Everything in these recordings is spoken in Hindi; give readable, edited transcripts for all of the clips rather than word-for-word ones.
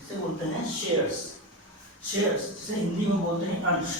जिसे बोलते हैं शेयर्स। शेयर्स जिसे हिंदी में बोलते हैं अंश।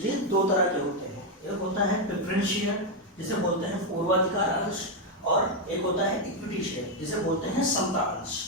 ये दो तरह के होते हैं, एक होता है प्रेफरेंस शेयर जिसे बोलते हैं पूर्वाधिकार अंश, और एक होता है इक्विटी शेयर जिसे बोलते हैं समता अंश।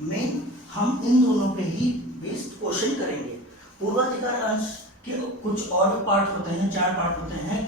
मेन हम इन दोनों पे ही बेस्ड क्वेश्चन करेंगे। पूर्वाधिकार अंश के कुछ और पार्ट होते हैं, 4 पार्ट होते हैं,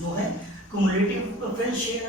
जो है cumulative preference share,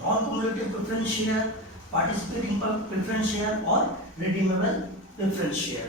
non cumulative preference share, participating preference share और रिडीमेबल प्रेफरेंस शेयर।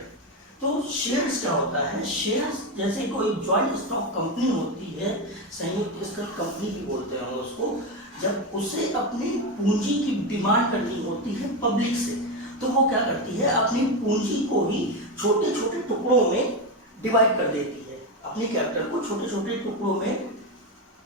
तो शेयर्स क्या होता है? शेयर्स जैसे कोई जॉइंट स्टॉक कंपनी होती है, संयुक्त स्तर कंपनी भी बोलते हैं उसको, जब उसे अपनी पूंजी की डिमांड करनी होती है पब्लिक से, तो वो क्या करती है, अपनी पूंजी को ही छोटे छोटे टुकड़ों में डिवाइड कर देती है। अपनी कैपिटल को छोटे छोटे टुकड़ों में,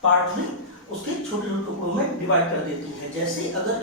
पार्ट में, उसके छोटे छोटे टुकड़ों में डिवाइड कर देती है। जैसे अगर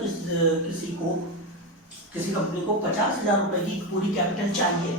किसी कंपनी को 50,000 रुपए की पूरी कैपिटल चाहिए,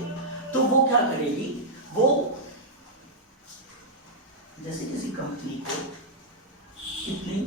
तो वो क्या करेगी, वो जैसे किसी कंपनी को कितनी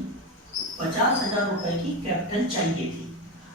50,000 रुपए की कैपिटल चाहिए थी,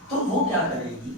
तो वो क्या करेगी,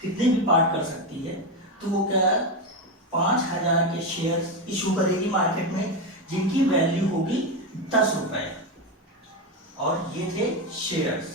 कितने भी पार्ट कर सकती है, तो वो क्या 5,000 के शेयर्स इशू करेगी मार्केट में, जिनकी वैल्यू होगी 10 रुपए। और ये थे शेयर्स,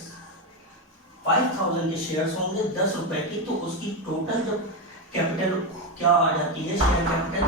5,000 के शेयर्स होंगे 10 रुपए की, तो उसकी टोटल जब कैपिटल क्या आ जाती है, शेयर कैपिटल,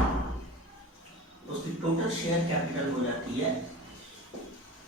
उसकी टोटल शेयर कैपिटल हो जाती है,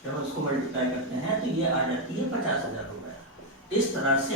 जब उसको मल्टीप्लाई करते हैं तो ये आ जाती है 50,000 रुपए। इस तरह से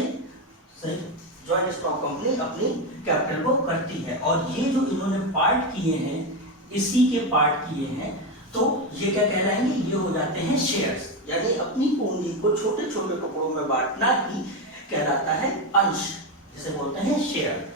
जॉइंट स्टॉक कंपनी अपनी कैपिटल को करती है। और ये जो इन्होंने पार्ट किए हैं, इसी के पार्ट किए हैं, तो ये क्या कहलाएंगे, ये हो जाते हैं शेयर्स। यानी अपनी पूंजी को छोटे छोटे टुकड़ों में बांटना ही कहलाता है अंश, जिसे बोलते हैं शेयर।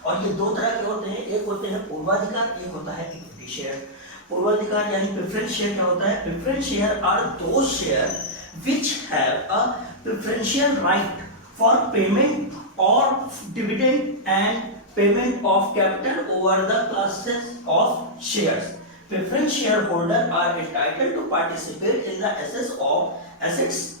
और ये दो तरह के होते हैं, एक होते हैं पूर्वाधिकार, एक होता है इक्विटी शेयर। पूर्वाधिकार यानी प्रेफरेंस शेयर क्या होता है? Preference share are those share which have a preferential right for payment or dividend and payment of capital over the classes of shares. Preference shareholders are entitled to participate in the assets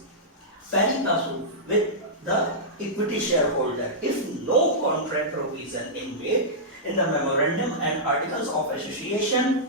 pari passu with the equity shareholder if no contract provision is made in the memorandum and articles of association.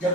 जब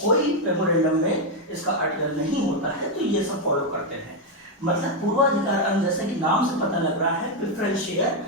कोई मेमोरेंडम में इसका आर्टिकल नहीं होता है तो ये सब फॉलो करते हैं। मतलब पूर्वाधिकार अंश, जैसे कि नाम से पता लग रहा है, प्रेफरेंस शेयर,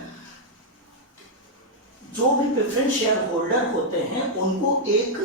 जो भी प्रेफरेंस शेयर होल्डर होते हैं उनको एक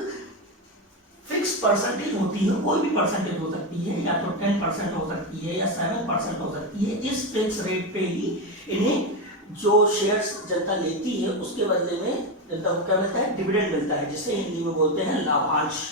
फिक्स परसेंटेज होती है, कोई भी परसेंटेज हो सकती है, या तो 10% हो सकती है या 7% हो सकती है। इस फिक्स रेट पे ही इन्हें जो शेयर्स जनता लेती है उसके बदले में जनता को क्या मिलता है, डिविडेंड मिलता है, जिसे हिंदी में बोलते हैं लाभांश।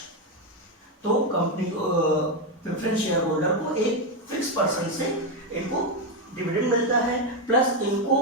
तो कंपनी को, प्रेफरेंस शेयर होल्डर को एक फिक्स परसेंट से इनको डिविडेंड मिलता है, प्लस इनको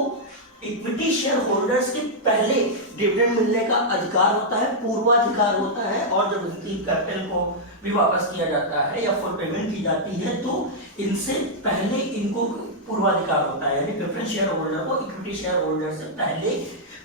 इक्विटी शेयर होल्डर्स के पहले डिविडेंड मिलने का अधिकार होता है, पूर्वाधिकार होता है। और जब इनकी कैपिटल को भी वापस किया जाता है या फुल पेमेंट की जाती है, तो इनसे पहले इनको पूर्वाधिकार होता है, यानी प्रेफरेंस शेयर होल्डर को इक्विटी शेयर होल्डर से पहले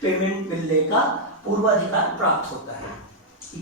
पेमेंट मिलने का पूर्वाधिकार प्राप्त होता है।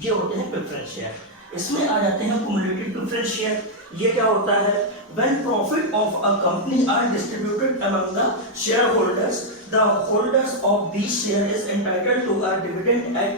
ये होते हैं प्रेफरेंस शेयर। इसमें आ जाते हैं क्युमुलेटिव प्रेफरेंस शेयर। ये क्या होता है? When profit of a company are distributed among the shareholders, the holders of these shares is entitled to a dividend at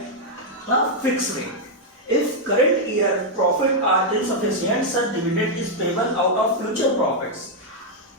a fixed rate. If current year profit are insufficient, such dividend is payable out of future profits.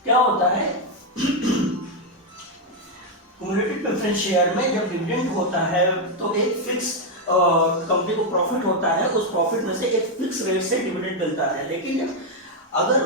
क्या होता है? क्युमुलेटिव प्रेफरेंस शेयर में जब डिविडेंड होता है तो एक फिक्स कंपनी को प्रॉफिट होता है, उस प्रॉफिट में से एक फिक्स रेट से डिविडेंड मिलता है। लेकिन अगर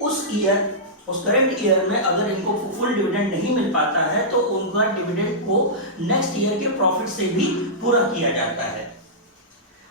उस करंट ईयर में अगर इनको फुल डिविडेंड नहीं मिल पाता है, तो उनका डिविडेंड को नेक्स्ट ईयर के प्रॉफिट से भी पूरा किया जाता है।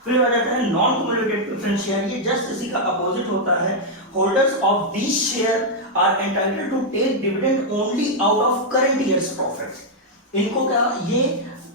फिर आ जाता है नॉन क्युमुलेटिव प्रेफरेंस शेयर। ये जस्ट इसी का अपोजिट होता है। Holders of these share are entitled to take dividend only out of current years profit. इनको क्या, ये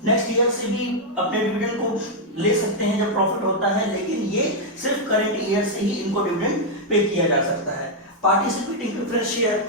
नेक्स्ट ईयर से भी अपने डिविडेंड को ले सकते हैं जब प्रॉफिट होता है, लेकिन ये सिर्फ करंट ईयर से ही इनको डिविडेंड पे किया जा सकता है। Participating preference share,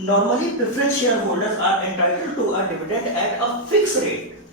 normally preference share holders are entitled to a dividend at a fix rate,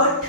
but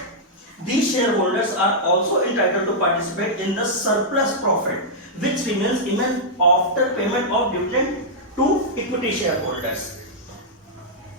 these shareholders are also entitled to participate in the surplus profit which remains even after payment of dividend to equity shareholders.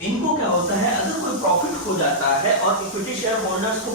इनको क्या होता है, अगर कोई प्रॉफिट हो जाता है और इक्विटी शेयर होल्डर्स को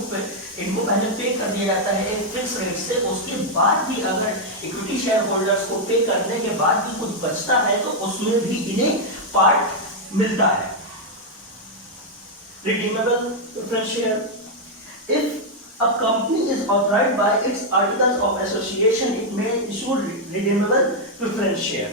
इनको पहले पे कर दिया जाता है एक फिक्स रेट से, उसके बाद भी अगर इक्विटी शेयर होल्डर्स को पे करने के बाद भी कुछ बचता है तो उसमें भी इन्हें पार्ट मिलता है। Redeemable preference share, if a company is authorized by its articles of association, it may issue redeemable preference share.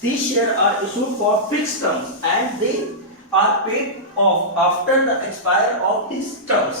These shares are issued for fixed terms and they are paid off after the expire of these terms.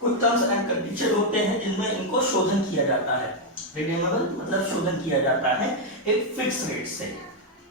कुछ टर्म्स एंड कंडीशन होते हैं जिनमें इनको शोधन किया जाता है। रिडीमेबल मतलब शोधन किया जाता है एक फिक्स रेट से,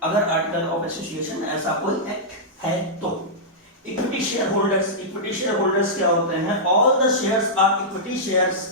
अगर आर्टिकल ऑफ एसोसिएशन ऐसा कोई एक्ट है तो। इक्विटी शेयर होल्डर्स क्या होते हैं? All the shares are equity shares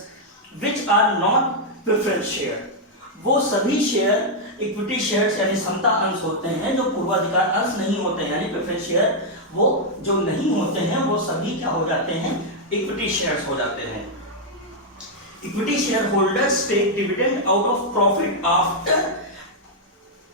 which are not preference share. वो सभी शेयर इक्विटी शेयर्स यानी समता अंश होते हैं जो पूर्वाधिकार अंश नहीं होते हैं, यानी प्रेफरेंस शेयर वो जो नहीं होते हैं वो सभी क्या हो जाते हैं? इक्विटी शेयर्स हो जाते हैं। Equity share holders take dividend out of profit after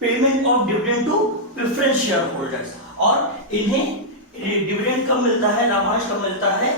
payment of dividend to preference share holders. और इन्हें डिविडेंड कब मिलता है, लाभांश कब मिलता है?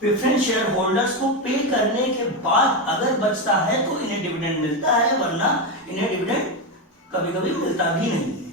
प्रेफरेंस शेयर होल्डर्स को पे करने के बाद अगर बचता है तो इन्हें डिविडेंड मिलता है, वरना इन्हें डिविडेंड कभी कभी मिलता भी नहीं है।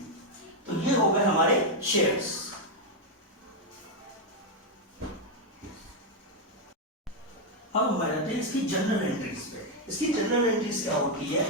तो ये हो गए हमारे शेयर्स। अब हम आते हैं इसकी जनरल एंट्रीज पे। इसकी जनरल एंट्रीज क्या होती है?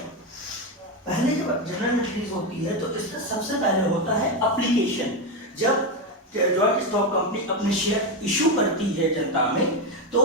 पहले जब जनरल एंट्रीज होती है तो इसमें सबसे पहले होता है एप्लीकेशन। जब जॉइंट स्टॉक कंपनी अपने शेयर इशू करती है जनता में तो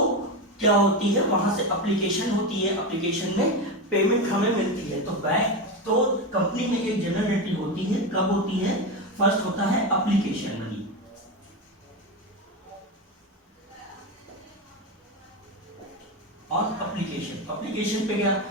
क्या होती है, वहां से एप्लीकेशन होती है, एप्लीकेशन में पेमेंट हमें मिलती है। तो बैंक तो कंपनी में एक जनरल एंट्री होती है, कब होती है? फर्स्ट होता है एप्लीकेशन मनी। और एप्लीकेशन पे क्या,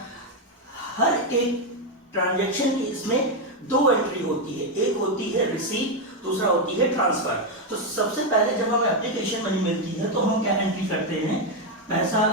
हर एक ट्रांजैक्शन की इसमें दो एंट्री होती है, एक होती है रिसीव, दूसरा होती है ट्रांसफर। तो सबसे पहले जब हमें एप्लीकेशन मनी मिलती है तो हम क्या एंट्री करते हैं? पैसा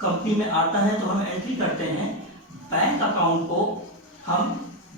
कंपनी में आता है तो हम एंट्री करते हैं बैंक अकाउंट को हम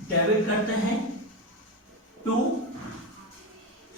डेबिट करते हैं to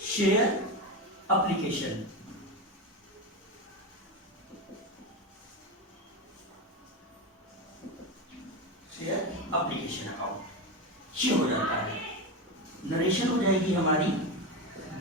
share application. Share application account ये हो जाता है। नरेशन हो जाएगी हमारी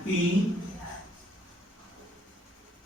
being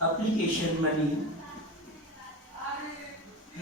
application money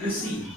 received।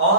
और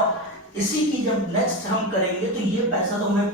इसी की जब नेक्स्ट हम करेंगे तो ये पैसा तो हमें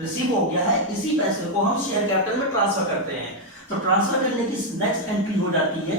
रिसीव हो गया है, इसी पैसे को हम शेयर कैपिटल में ट्रांसफर करते हैं। तो ट्रांसफर करने की नेक्स्ट एंट्री हो जाती है,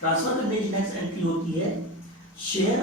ट्रांसफर करने की नेक्स्ट एंट्री होती है शेयर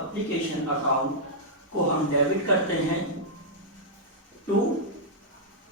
एप्लीकेशन अकाउंट को हम डेबिट करते हैं टू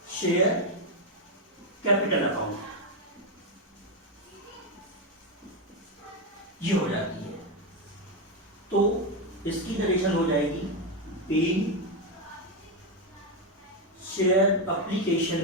शेयर कैपिटल अकाउंट। ये हो जाती है। तो इसकी नरेशन हो जाएगी paying share application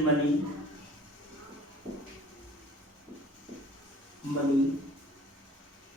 money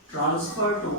transfer to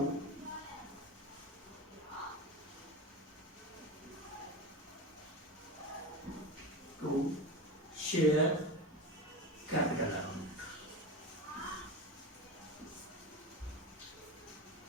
share capital account.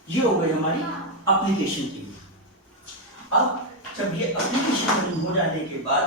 ये हो गई हमारी एप्लीकेशन की। अब जब ये एप्लीकेशन मनी हो जाने के बाद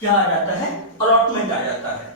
क्या आ जाता है? अलॉटमेंट आ जाता है।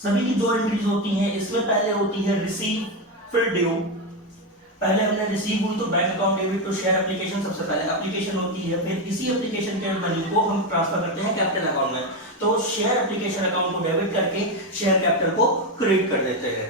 सभी की दो एंट्रीज होती हैं, इसमें पहले होती है रिसीव फिर ड्यू। पहले हमने रिसीव हुई तो bank account debit to share application, सबसे पहले एप्लीकेशन होती है, फिर इसी एप्लीकेशन के मनी को हम ट्रांसफर करते हैं कैपिटल अकाउंट में। तो शेयर एप्लीकेशन अकाउंट को डेबिट करके शेयर कैपिटल को क्रेडिट कर देते हैं।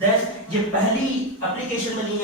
देन ये पहली एप्लीकेशन मनी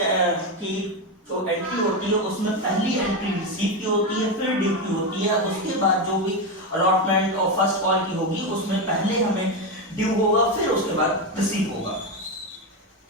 की जो एंट्री होती है उसमें पहली एंट्री रिसीव की होती है, फिर ड्यू की होती है, उसके बाद जो भी अलॉटमेंट और फर्स्ट कॉल की होगी उसमें पहले हमें ड्यू होगा, फिर उसके बाद रिसीव होगा।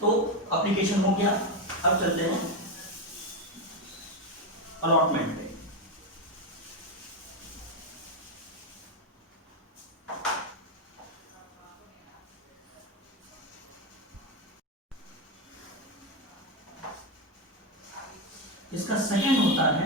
तो एप्लीकेशन हो गया। अब चलते हैं अलॉटमेंट पे। इसका सेकंड होता है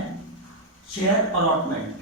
शेयर अलॉटमेंट।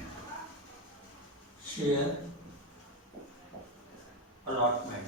शेयर अलॉटमेंट,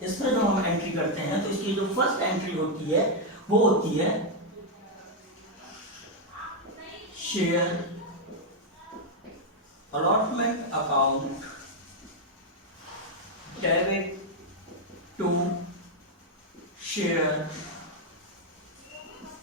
इसमें जो हम एंट्री करते हैं तो इसकी जो फर्स्ट एंट्री होती है वो होती है share allotment account debit to share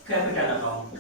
capital account.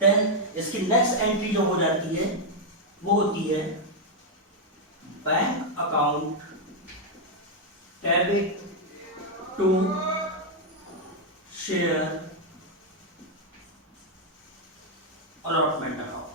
Then इसकी नेक्स्ट एंट्री जो हो जाती है वो होती है bank account debit to share allotment account.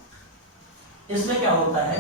इसमें क्या होता है,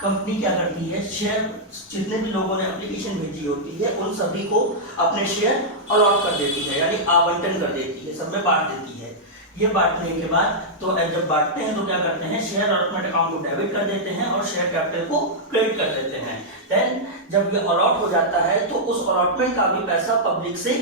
कंपनी क्या करती है, शेयर जितने भी लोगों ने एप्लीकेशन भेजी होती है उन सभी को अपने शेयर अलॉट कर देती है, यानी आवंटन कर देती है, सब में बांट देती है। ये बांटने के बाद तो जब बांटते हैं तो क्या करते हैं, शेयर अलॉटमेंट अकाउंट को डेबिट कर देते हैं और शेयर कैपिटल को क्रेडिट कर देते हैं। देन जब ये अलॉट हो जाता है तो उस अलॉटमेंट का भी पैसा पब्लिक से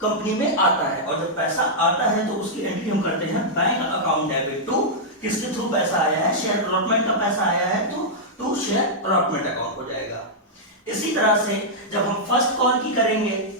कंपनी में आता है, और जब पैसा आता है तो उसकी एंट्री हम करते हैं बैंक अकाउंट डेबिट टू, किसके थ्रू पैसा आया है, शेयर अलॉटमेंट का पैसा आया है तो टू शेयर अलॉटमेंट अकाउंट हो जाएगा। इसी तरह से जब हम फर्स्ट कॉल की करेंगे,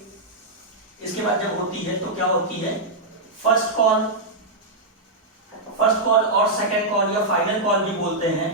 इसके बाद जब होती है तो क्या होती है, फर्स्ट कॉल और सेकंड कॉल या फाइनल कॉल भी बोलते हैं,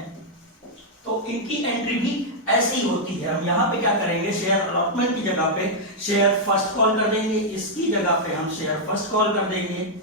तो इनकी एंट्री भी ऐसे ही होती है। हम यहाँ पे क्या करेंगे, शेयर अलॉटमेंट की जगह पे शेयर फर्स्ट कॉल कर देंगे, इसकी जगह पे हम शेयर फर्स्ट कॉल कर देंगे,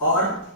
और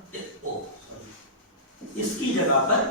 इसकी जगह पर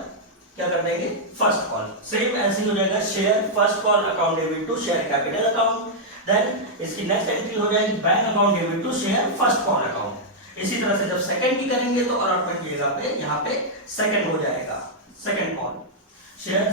क्या कर देंगे, फर्स्ट कॉल। सेम ऐसे ही हो जाएगा, share first call account debit to share capital account. Then इसकी नेक्स्ट एंट्री हो जाएगी bank account debit to share first call account. इसी तरह से जब सेकंड की करेंगे तो अलॉटमेंट की जगह पे यहाँ पे सेकंड हो जाएगा, second call share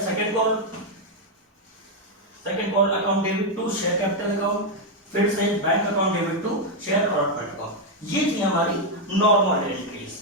second call account debit to share capital account, फिर से bank account debit to share allotment account. ये थी हमारी नॉर्मल एंट्रीज,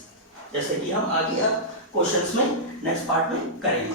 जैसे कि हम आगे अब क्वेश्चंस में नेक्स्ट पार्ट में करेंगे।